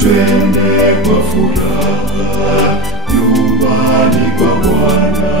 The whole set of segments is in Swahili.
twende kwa furaha nyumbani kwa Bwana,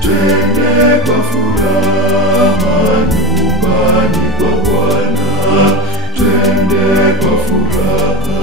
twende kwa furaha nyumbani kwa Bwana, twende kwa furaha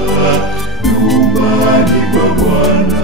nyumbani kwa Bwana,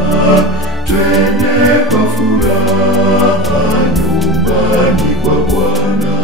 twende kwa furaha nyumbani kwa Bwana.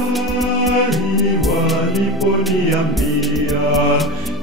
Nilifurahi waliponiambia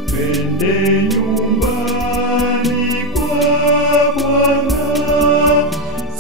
twende nyumbani kwa Bwana.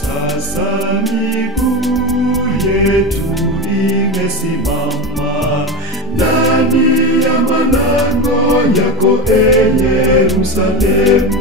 Sasa miguu yetu imesimama ndani ya malango yako, Yerusalemu.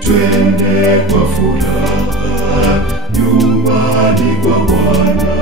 Twende kwa furaha nyumbani kwa Bwana,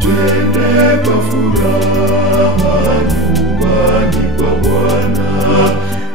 twende kwa furaha nyumbani kwa Bwana,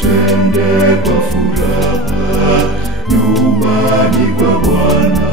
twende kwa furaha nyumbani kwa Bwana,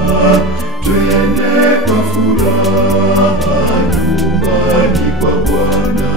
twende kwa furaha nyumbani kwa Bwana.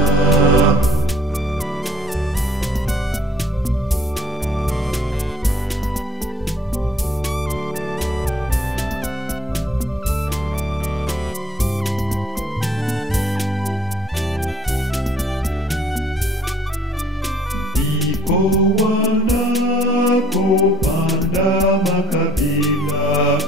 Wanakopanda makabila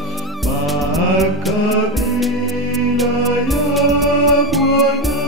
ya Bwana,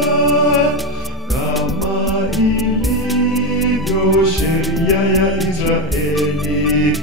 kama ilivyo sheria ya Israeli,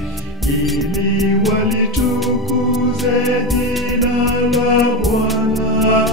ili walitukuze jina la Bwana.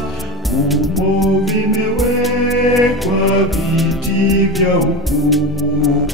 Humo vimewekwa viti vya hukumu,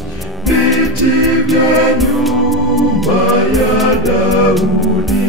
viti vya nyumba ya Daudi.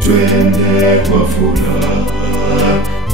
Twende kwa furaha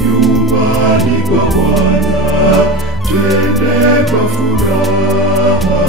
nyumbani kwa Bwana, twende kwa furaha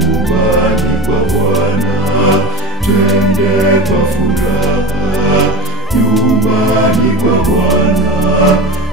nyumbani kwa Bwana, twende kwa furaha nyumbani kwa Bwana,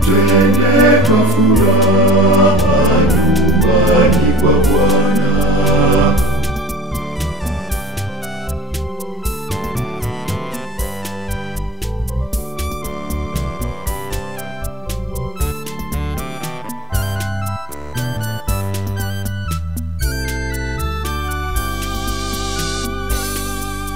twende kwa furaha